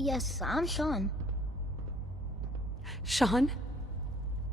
Yes, I'm Sean. Sean?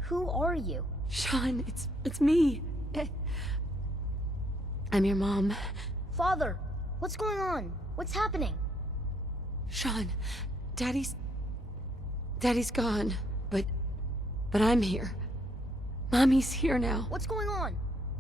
Who are you? Sean, it's me. I'm your mom. Father, what's going on? What's happening? Sean, Daddy's gone, but I'm here. Mommy's here now. What's going on?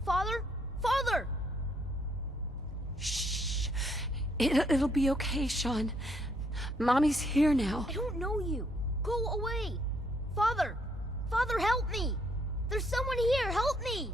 Father? Father! Shh. It'll be okay, Sean. Mommy's here now. I don't know you. Go away. Father! Father, help me! There's someone here, help me!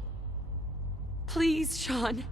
Please, Sean.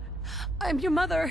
I'm your mother.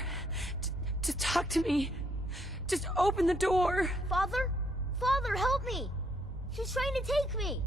Just talk to me. Just open the door. Father? Father, help me! She's trying to take me!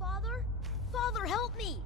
Father? Father, help me!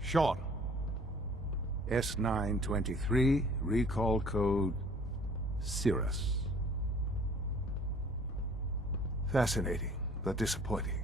Sean. S923, recall code Cirrus. Fascinating, but disappointing.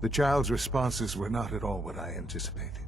The child's responses were not at all what I anticipated.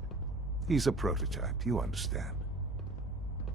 He's a prototype, you understand.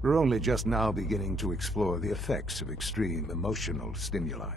We're only just now beginning to explore the effects of extreme emotional stimuli.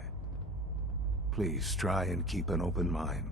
Please try and keep an open mind.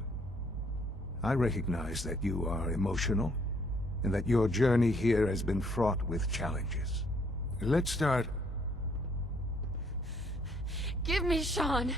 I recognize that you are emotional, and that your journey here has been fraught with challenges. Let's start... Give me Sean.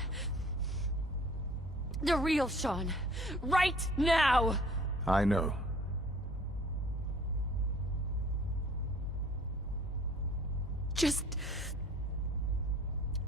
The real Sean. Right now! I know. Just...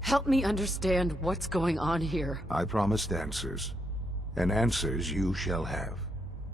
help me understand what's going on here. I promised answers, and answers you shall have.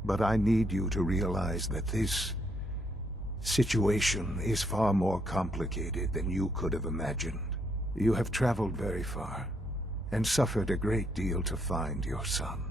But I need you to realize that this situation is far more complicated than you could have imagined. You have traveled very far, and suffered a great deal to find your son.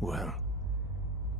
Well,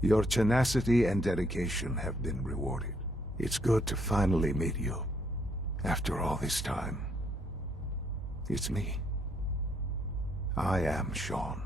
your tenacity and dedication have been rewarded. It's good to finally meet you, after all this time. It's me. I am Sean.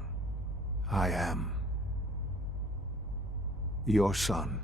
I am your son.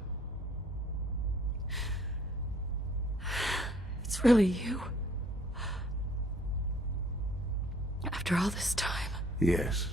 It's really you. After all this time. Yes.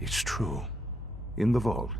It's true. In the vault,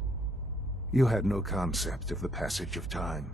you had no concept of the passage of time.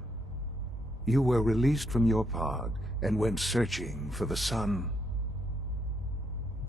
You were released from your pod and went searching for the son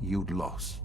you'd lost.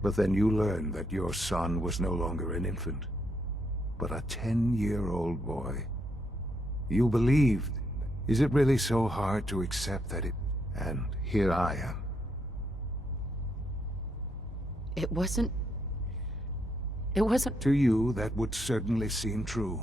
But then you learned that your son was no longer an infant, but a 10-year-old boy. You believed. Is it really so hard to accept that it... And here I am. It wasn't... To you, that would certainly seem true.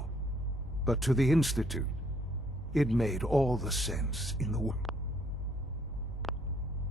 But to the Institute, it made all the sense in the world.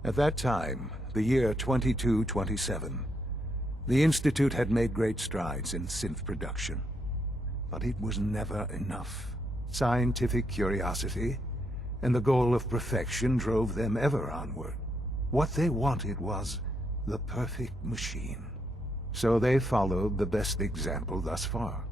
At that time, the year 2227, the Institute had made great strides in synth production. But it was never enough. Scientific curiosity and the goal of perfection drove them ever onward. What they wanted was the perfect machine. So they followed the best example thus far.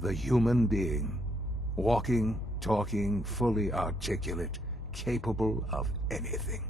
The human being. Walking, talking, fully articulate, capable of anything.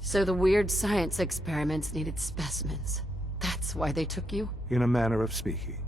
So the weird science experiments needed specimens. That's why they took you? In a manner of speaking.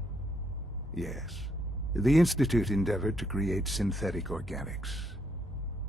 Yes. The Institute endeavored to create synthetic organics.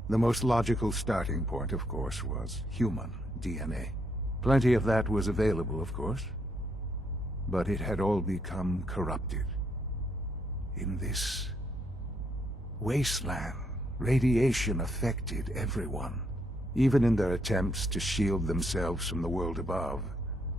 The most logical starting point, of course, was human DNA. Plenty of that was available, of course. But it had all become corrupted. In this wasteland, radiation affected everyone. Even in their attempts to shield themselves from the world above,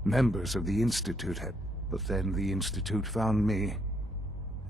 members of the Institute had... But then the Institute found me.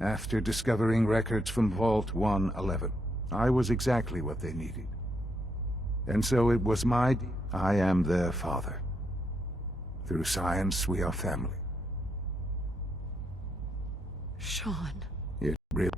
After discovering records from Vault 111, I was exactly what they needed. And so it was I am their father. Through science, we are family. Sean. It really...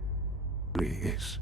is.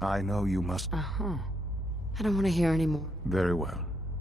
I know you must... Uh-huh. I don't want to hear any more. Very well.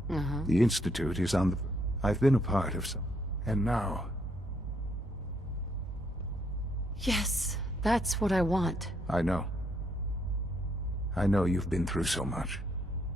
Uh-huh. The Institute is on the... I've been a part of some... And now... Yes, that's what I want. I know. I know you've been through so much.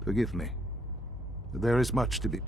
Forgive me. There is much to be done.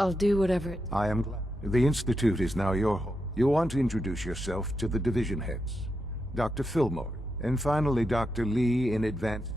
I'll do whatever it... I am glad. The Institute is now your home. You want to introduce yourself to the division heads. Dr. Fillmore, and finally Dr. Lee in advance.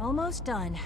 Almost done.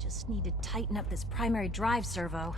Just need to tighten up this primary drive servo.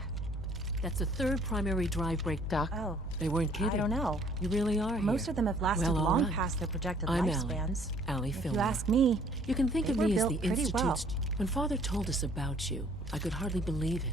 That's the third primary drive break, Doc. Oh. They weren't kidding. I don't know. You really are Most here. of them have lasted Well, all long right. past their projected I'm lifespans. Allie If you Fillmore. ask me, You can think they of were me as built the pretty well. Institute's... When Father told us about you, I could hardly believe it.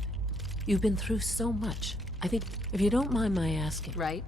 You've been through so much. I think, if you don't mind my asking... Right?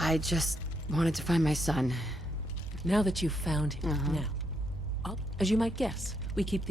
I just wanted to find my son. Now that you've found him, as you might guess, we keep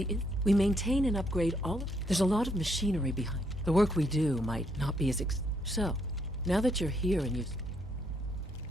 we maintain and upgrade all of... There's a lot of machinery behind. The work we do might not be as So, now that you're here and you...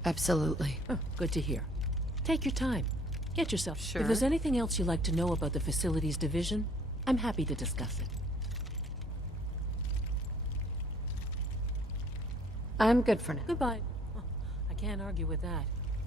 Absolutely. Oh, good to hear. Take your time. Get yourself... Sure. If there's anything else you'd like to know about the facilities division, I'm happy to discuss it. I'm good for now. Goodbye. Oh, I can't argue with that.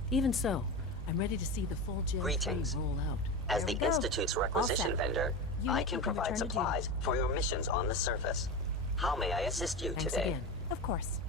Even so, I'm ready to see the full Gen 3 Greetings. roll out. As There the we go. Institute's requisition All set. vendor, Unit, I you can can provide return to duty. supplies for your missions on the surface. How may I assist you Thanks today? again. Of course.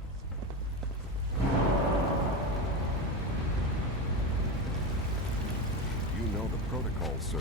You know the protocol, sir.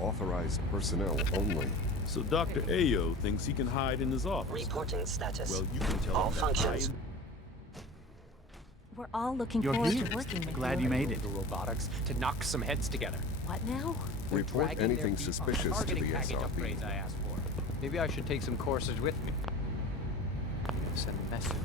Authorized personnel only. So Dr. Ayo thinks he can hide in his office. Reporting status. Well, you can tell All him that functions. We're all looking You're forward here. to working with Glad you. you made it. The robotics to knock some heads together. What now? Report Dragging anything their feet on suspicious to targeting the package SRB. upgrades I asked for. Maybe I should take some courses with me. Send a message.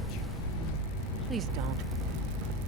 Please don't.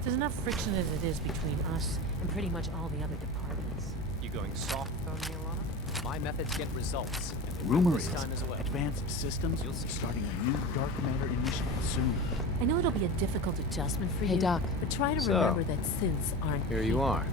There's enough friction as it is between us and pretty much all the other departments. You going soft on me, Alana? My methods get results. And they Rumor will is this time as well. Advanced Systems You'll is see. starting a new Dark Matter initiative soon. I know it'll be a difficult adjustment for Hey, you, Doc. but try to So, remember that synths aren't... Here you are.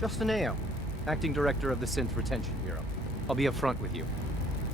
Justin Ayo, Acting Director of the Synth Retention Bureau. I'll be upfront with you.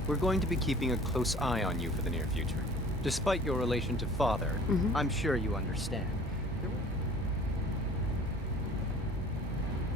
We're going to be keeping a close eye on you for the near future. Despite your relation to Father, I'm sure you understand.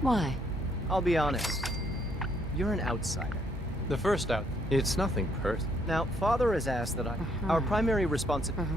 Why? I'll be honest. You're an outsider. The first out. It's nothing personal. Now, Father has asked that our primary responsibility...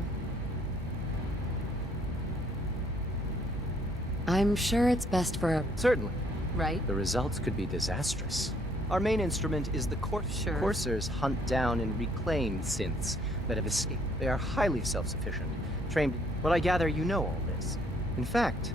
I'm sure it's best for... Certainly. Right? The results could be disastrous. Our main instrument is the Sure. Coursers hunt down and reclaim synths that have escaped. They are highly self-sufficient, trained... But I gather you know all this. In fact,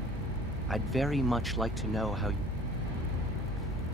I'd very much like to know how you...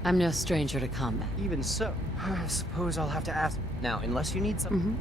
I'm no stranger to combat. Even so, I suppose I'll have to ask... Now, unless you need some...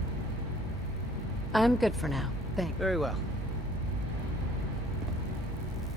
I'm good for now. Thanks. Very well.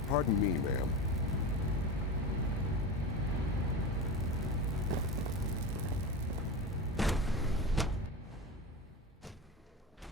Pardon me, ma'am.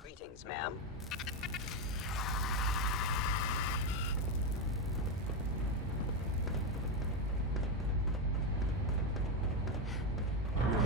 Greetings, ma'am.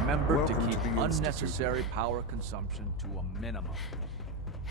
Remember Welcome to to keep the Institute. unnecessary power consumption to a minimum.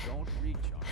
Don't recharge.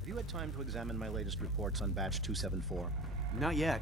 Have you had time to examine my latest reports on Batch 274? Not yet.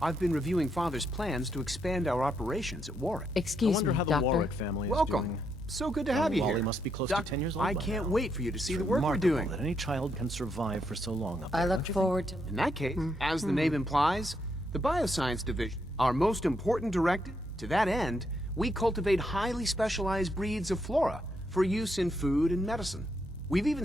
I've been reviewing Father's plans to expand our operations at Warwick. I Excuse wonder me, how the Doctor. Warwick family is Welcome. doing. So good to Young have you Wally here. must be close Doc, to 10 years old I by can't now. wait for you to see It's the work we're remarkable doing. that any child can survive for so long up there, I don't look you think? forward to... In that case, as the name implies, the Bioscience Division, our most important directive. To that end, we cultivate highly specialized breeds of flora for use in food and medicine. We've even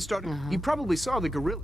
started... You probably saw the gorilla...